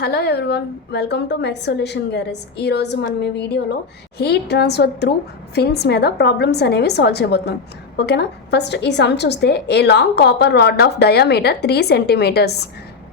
Hello everyone, welcome to mech.solutions garage. ఈరోజు మనం ఈ వీడియోలో హీట్ ట్రాన్స్ఫర్ త్రూ ఫిన్స్ మీద ప్రాబ్లమ్స్ అనేవి సాల్వ్ చేయబోతున్నాం. ఓకేనా. ఫస్ట్ ఈ సమ్ చూస్తే a long copper rod of diameter 3 centimeters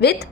with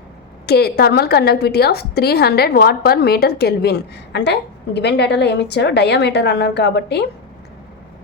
K thermal conductivity of 300 watt per meter Kelvin. అంటే గివెన్ డేటాలో ఏమి ఇచ్చారు, డయామీటర్ అన్నారు కాబట్టి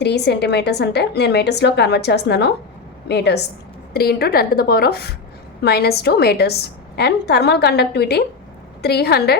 3 centimeters అంటే నేను మీటర్స్లో కన్వర్ట్ చేస్తున్నాను. Metres 3 × 10⁻⁻2 meters and thermal conductivity 300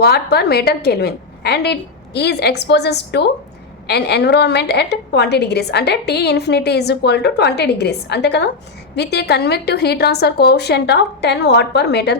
watt per meter Kelvin and it is exposed to an environment at 20 degrees అంటే T infinity is equal to 20 degrees అంతే కదా, with a convective heat transfer coefficient of 10 watt per meter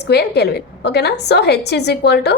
square Kelvin. ఓకేనా. So H is equal to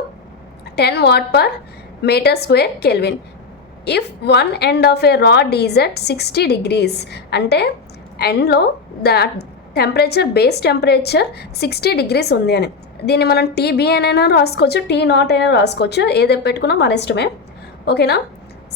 10 watt per meter square Kelvin. If one end of a rod is at 60 degrees అంటే ఎండ్లో temperature base temperature 60 degrees ఉంది అని, దీన్ని మనం TB అయినా రాసుకోవచ్చు, tea not అయినా రాసుకోవచ్చు, ఏదో పెట్టుకున్నా మన ఇష్టమే. ఓకేనా.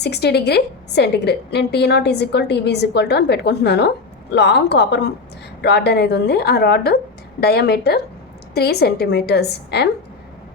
60 degree సెంటిగ్రేడ్, నేను T naught is equal TB is equal to అని పెట్టుకుంటున్నాను. లాంగ్ కాపర్ రాడ్ అనేది ఉంది, ఆ rod diameter 3 centimeters and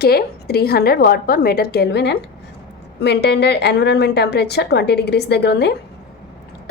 K 300 watt per meter Kelvin and maintained environment temperature 20 degrees దగ్గర ఉంది.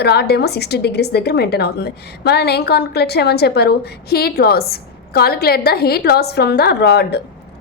రాడ్ ఏమో 60 degrees దగ్గర మెయింటైన్ అవుతుంది. మనం ఏం కాల్కులేట్ చేయమని చెప్పారు, heat loss. Calculate the heat loss from the rod.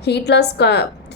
Heat loss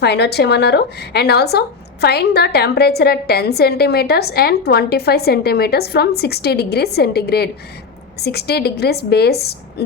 find out చేయమన్నారు. And also find the temperature at 10 centimeters and 25 centimeters from 60 degrees centigrade. 60 degrees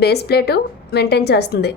base plate maintain చేస్తుంది.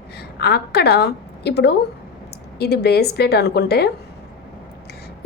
అక్కడ ఇప్పుడు ఇది బేస్ ప్లేట్ అనుకుంటే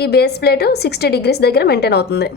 ఈ base plate 60 degrees దగ్గర maintain అవుతుంది.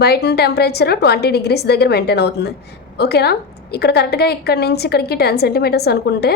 బయట టెంపరేచర్ 20 degrees దగ్గర మెయింటైన్ అవుతుంది. ఓకేనా. ఇక్కడ కరెక్ట్గా ఇక్కడ నుంచి ఇక్కడికి 10 centimeters అనుకుంటే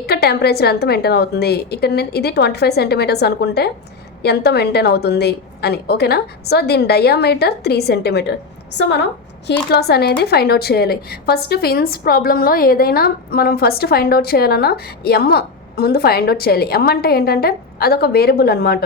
ఇక్కడ టెంపరేచర్ ఎంత మెయింటైన్ అవుతుంది, ఇక్కడ ఇది 25 centimeters అనుకుంటే ఎంత మెయింటైన్ అవుతుంది అని. ఓకేనా. సో దీని డయామీటర్ 3 centimeters. సో మనం హీట్ లాస్ అనేది ఫైండ్ అవుట్ చేయాలి. ఫస్ట్ ఫిన్స్ ప్రాబ్లంలో ఏదైనా మనం ఫస్ట్ ఫైండ్ అవుట్ చేయాలన్నా ఎమ్ ముందు ఫైండ్ అవుట్ చేయాలి. ఎమ్ అంటే ఏంటంటే అదొక వేరియబుల్ అనమాట.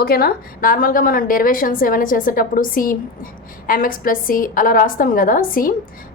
ఓకేనా. నార్మల్గా మనం డెరివేషన్స్ ఏమైనా చేసేటప్పుడు సి ఎంఎక్స్ ప్లస్ సి అలా రాస్తాం కదా, సి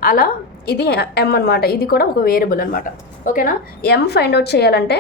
అలా ఇది ఎం అనమాట, ఇది కూడా ఒక వేరియబుల్ అనమాట. ఓకేనా. ఎం ఫైండ్ అవుట్ చేయాలంటే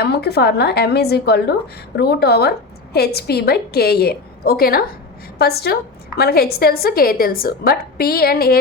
ఎంకి formula M is equal to √/hp/KA. ఓకేనా. ఫస్ట్ మనకు హెచ్ తెలుసు, కే తెలుసు, but P and A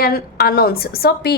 unknowns. So P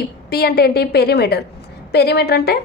అంటే ఏంటి, పెరిమీటర్ అంటే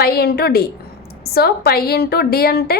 pi into D. So pi into D అంటే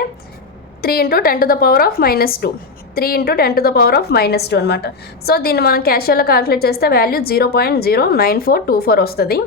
3 × 10⁻⁻2 3 × 10⁻⁻2 అనమాట. సో దీన్ని మనం క్యాషియర్లో క్యాలిక్యులేట్ చేస్తే వాల్యూ 0.09424 వస్తుంది.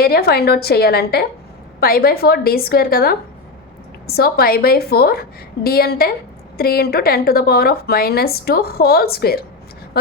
ఏరియా ఫైండ్ అవుట్ చేయాలంటే π/4 d² కదా. సో π/4 d అంటే 3 × 10⁻⁻2 హోల్ స్క్వేర్.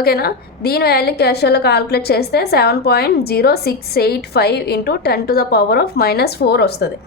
ఓకేనా. దీని వాల్యూ క్యాషియర్లో క్యాలిక్యులేట్ చేస్తే 7.0685 × 10⁻⁻4 వస్తుంది.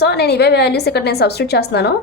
సో నేను ఇవే వాల్యూస్ ఇక్కడ నేను సబ్స్టిట్యూట్ చేస్తున్నాను.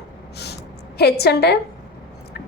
హెచ్ అంటే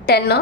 10,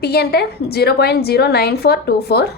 పి అంటే 0.09424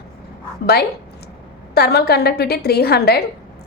by thermal conductivity 300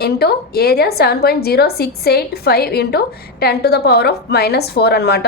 into area 7.0685 × 10⁻⁻4 అనమాట.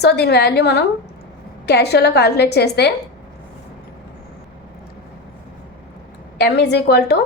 సో దీని వాల్యూ మనం క్యాషియర్లో క్యాలిక్యులేట్ చేస్తే ఎమ్ ఈజ్ ఈక్వల్ టు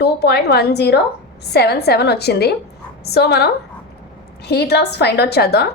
2.1077 వచ్చింది. సో మనం హీట్ లాస్ ఫైండ్ అవుట్ చేద్దాం.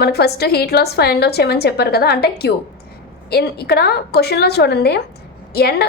మనకు first heat loss find out చేయమని చెప్పారు కదా, అంటే క్యూ. ఇక్కడ క్వశ్చన్లో చూడండి, and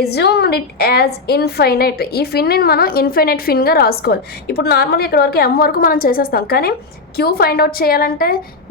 assumed it as infinite. ఈ ఫిన్ని మనం ఇన్ఫైనైట్ ఫిన్గా రాసుకోవాలి. ఇప్పుడు నార్మల్గా ఇక్కడ వరకు ఎం వరకు మనం చేసేస్తాం, కానీ క్యూ ఫైండ్ అవుట్ చేయాలంటే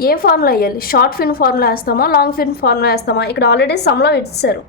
ఏ ఫార్ములా వేయాలి, షార్ట్ ఫిన్ ఫార్ములా వేస్తామా, లాంగ్ ఫిన్ ఫార్ములా వేస్తామా. ఇక్కడ ఆల్రెడీ సమ్లో ఇచ్చారు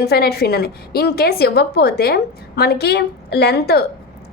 ఇన్ఫైనైట్ ఫిన్ అని. ఇన్ కేస్ ఇవ్వకపోతే మనకి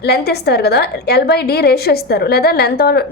లెంత్ ఇస్తారు కదా, L/D రేషియో ఇస్తారు, లేదా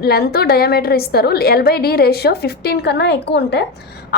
లెంత్ డయామీటర్ ఇస్తారు. L/D రేషియో 15 కన్నా ఎక్కువ ఉంటే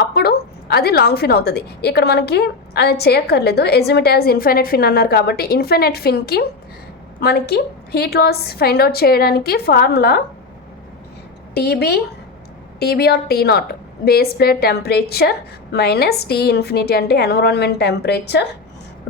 అప్పుడు అది లాంగ్ ఫిన్ అవుతుంది. ఇక్కడ మనకి అది చేయక్కర్లేదు, assume it as infinite fin అన్నారు కాబట్టి ఇన్ఫైనైట్ ఫిన్కి మనకి హీట్ లాస్ ఫైండ్ అవుట్ చేయడానికి formula TB or T naught base plate temperature minus T infinity అంటే ఎన్విరాన్మెంట్ టెంపరేచర్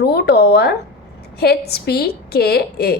√/hp/KA.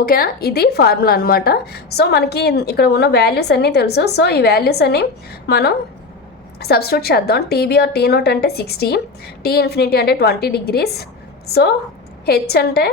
ఓకేనా. ఇది ఫార్ములా అనమాట. సో మనకి ఇక్కడ ఉన్న వాల్యూస్ అన్నీ తెలుసు. సో ఈ వాల్యూస్ అన్నీ మనం సబ్స్టిట్యూట్ చేద్దాం. టీబీ ఆర్ టీ నాట్ అంటే 60, టీ ఇన్ఫినిటీ అంటే 20 degrees. సో హెచ్ అంటే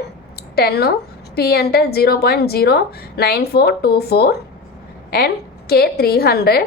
10, పి అంటే 0.09424 అండ్ K 300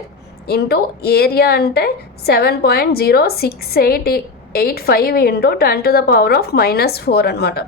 ఇంటూ ఏరియా అంటే 7.06885 ఇంటూ 10⁻⁻⁴ అనమాట.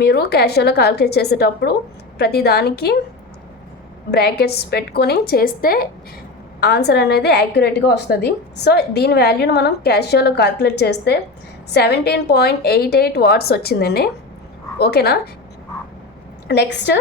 మీరు క్యాషువల్గా కాల్కులేట్ చేసేటప్పుడు ప్రతిదానికి బ్రాకెట్స్ పెట్టుకొని చేస్తే ఆన్సర్ అనేది యాక్యురేట్గా వస్తుంది. సో దీని వాల్యూని మనం క్యాషువల్గా కాల్కులేట్ చేస్తే 17.88 వాట్స్ వచ్చిందండి. ఓకేనా. నెక్స్ట్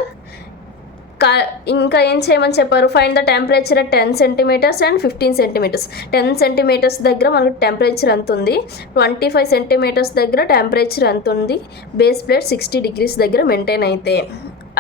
ఇంకా ఏం చేయమని చెప్పారు, find the temperature at 10 centimetres and 15 centimetres. 10 centimetres దగ్గర మనకు టెంపరేచర్ ఎంత ఉంది, 25 సెంటీమీటర్స్ దగ్గర టెంపరేచర్ ఎంత ఉంది, బేస్ ప్లేట్ 60 degrees దగ్గర మెయింటైన్ అయితే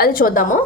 అది చూద్దాము.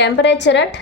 Temperature at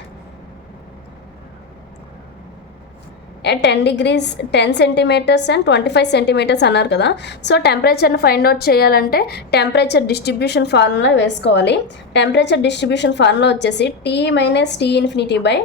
10 centimetres and 25 centimetres అన్నారు కదా. సో టెంపరేచర్ని ఫైండ్ అవుట్ చేయాలంటే టెంపరేచర్ డిస్ట్రిబ్యూషన్ ఫార్ములా వేసుకోవాలి. టెంపరేచర్ డిస్ట్రిబ్యూషన్ ఫార్ములా వచ్చేసి T minus T∞ by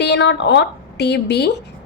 T0 or TB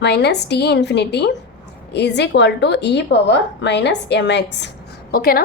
minus T∞ is equal to e power minus mx. ఓకేనా.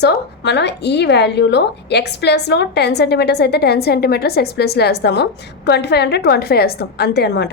సో మనం ఈ వాల్యూలో X ప్లేస్లో 10 సెంటీమీటర్స్ అయితే 10 సెంటీమీటర్స్ ఎక్స్ ప్లేస్లో వేస్తాము, 25 అంటే 25 వేస్తాం, అంతే అనమాట.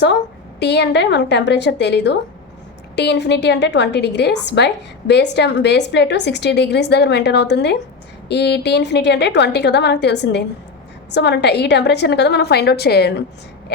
సో T అంటే మనకు టెంపరేచర్ తెలీదు, T∞ అంటే 20 degrees by base plate 60 degrees దగ్గర మెయింటైన్ అవుతుంది. ఈ T∞ అంటే 20 కదా మనకు తెలిసింది. సో మనం ఈ టెంపరేచర్ని కదా మనం ఫైండ్ అవుట్ చేయాలి.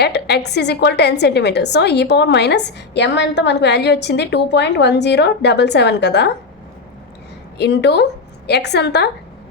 At x is equal 10 centimetres. So e power minus m అంతా మనకు వాల్యూ వచ్చింది 2.1077 కదా, ఇంటూ ఎక్స్ అంతా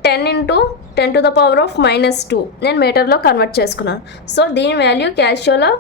10 ఇంటూ 10⁻⁻². నేను మీటర్లో కన్వర్ట్ చేసుకున్నాను. సో దీని వాల్యూ క్యాషియోలో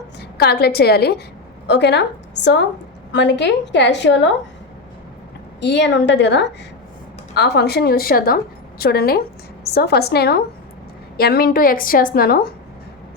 కాల్కులేట్ చేయాలి. ఓకేనా. సో మనకి క్యాషియోలో ఈ అని ఉంటుంది కదా, ఆ ఫంక్షన్ యూజ్ చేద్దాం. చూడండి. సో ఫస్ట్ నేను m ఇంటూ ఎక్స్ చేస్తున్నాను.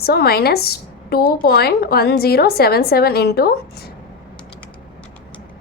సో మైనస్ 2.1077 ఇంటూ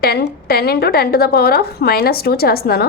10 ఇంటూ 10⁻⁻² చేస్తున్నాను.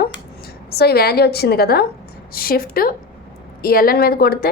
సో ఈ వాల్యూ వచ్చింది కదా, షిఫ్ట్ ln మీద కొడితే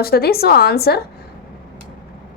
వస్తుంది. So answer.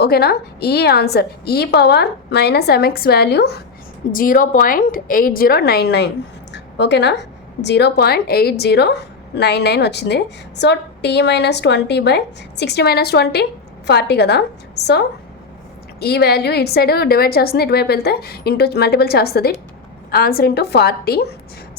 ఓకేనా. ఈ answer e power minus mx value 0.8099. ఓకేనా, 0.8099 వచ్చింది. So T minus 20 by 60 minus 20 40 కదా. సో ఈ వాల్యూ ఇటు సైడ్ డివైడ్ చేస్తుంది, ఇటువైపు వెళ్తే ఇంటూ మల్టిపుల్ చేస్తుంది, ఆన్సర్ ఇంటూ 40.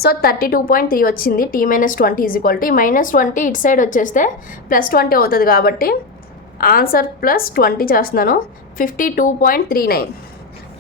సో 32.3 వచ్చింది. T minus 20 is equal to minus 20 ఇటు సైడ్ వచ్చేస్తే ప్లస్ 20 అవుతుంది కాబట్టి ఆన్సర్ ప్లస్ 20 చేస్తున్నాను. 52.39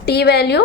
T value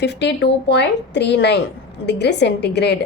52.39 degrees centigrade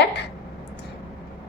at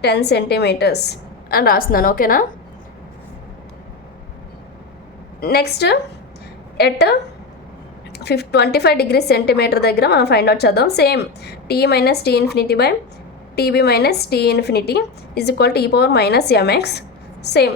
10 centimetres అని రాస్తున్నాను. ఓకేనా. నెక్స్ట్ ఎట్ 25 degrees సెంటీమీటర్ దగ్గర మనం ఫైండ్ అవుట్ చేద్దాం. Same T minus T∞ by TB minus T∞ is equal to e power minus mx. Same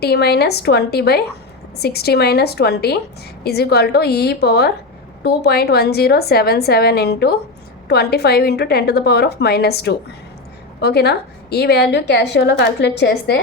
T minus 20 by 60 minus 20 is equal to e power 2.1077 into 25 into 10⁻⁻². ఓకేనా. ఈ value క్యాషియోలో calculate చేస్తే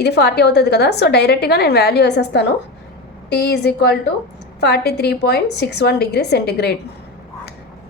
ఇది 40 అవుతుంది కదా. So డైరెక్ట్గా నేను value వేసేస్తాను. T is equal to 43.61 degrees centigrade.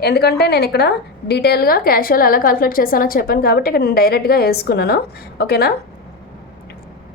ఎందుకంటే నేను ఇక్కడ డీటెయిల్గా క్యాషువల్ ఎలా కాల్కులేట్ చేశానో చెప్పాను కాబట్టి ఇక్కడ నేను డైరెక్ట్గా వేసుకున్నాను. ఓకేనా.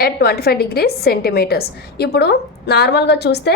At 25 degrees centimetres. ఇప్పుడు నార్మల్గా చూస్తే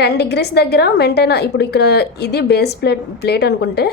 10 degrees దగ్గర మెయింటైన్, ఇప్పుడు ఇక్కడ ఇది బేస్ ప్లేట్ అనుకుంటే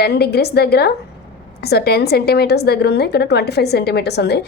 10 degrees దగ్గర, సో 10 సెంటీమీటర్స్ దగ్గర ఉంది, ఇక్కడ 25 సెంటీమీటర్స్ ఉంది.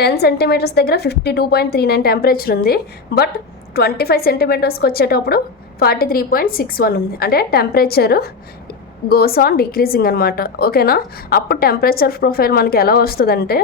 10 సెంటీమీటర్స్ దగ్గర 52.39 టెంపరేచర్ ఉంది. బట్ 25 సెంటీమీటర్స్కి వచ్చేటప్పుడు 43.61 ఉంది. అంటే టెంపరేచర్ గోస్ ఆన్ డిక్రీజింగ్ అనమాట. ఓకేనా. అప్పుడు టెంపరేచర్ ప్రొఫైల్ మనకి ఎలా వస్తుందంటే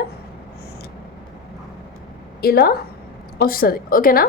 ఇలా వస్తుంది. ఓకేనా.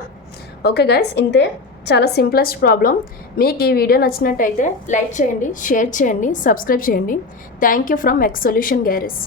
ఓకే గైస్, ఇంతే, చాలా సింప్లెస్ట్ ప్రాబ్లం. మీకు ఈ వీడియో నచ్చినట్టయితే లైక్ చేయండి, షేర్ చేయండి, సబ్స్క్రైబ్ చేయండి. Thank you from mech.solutions.garage.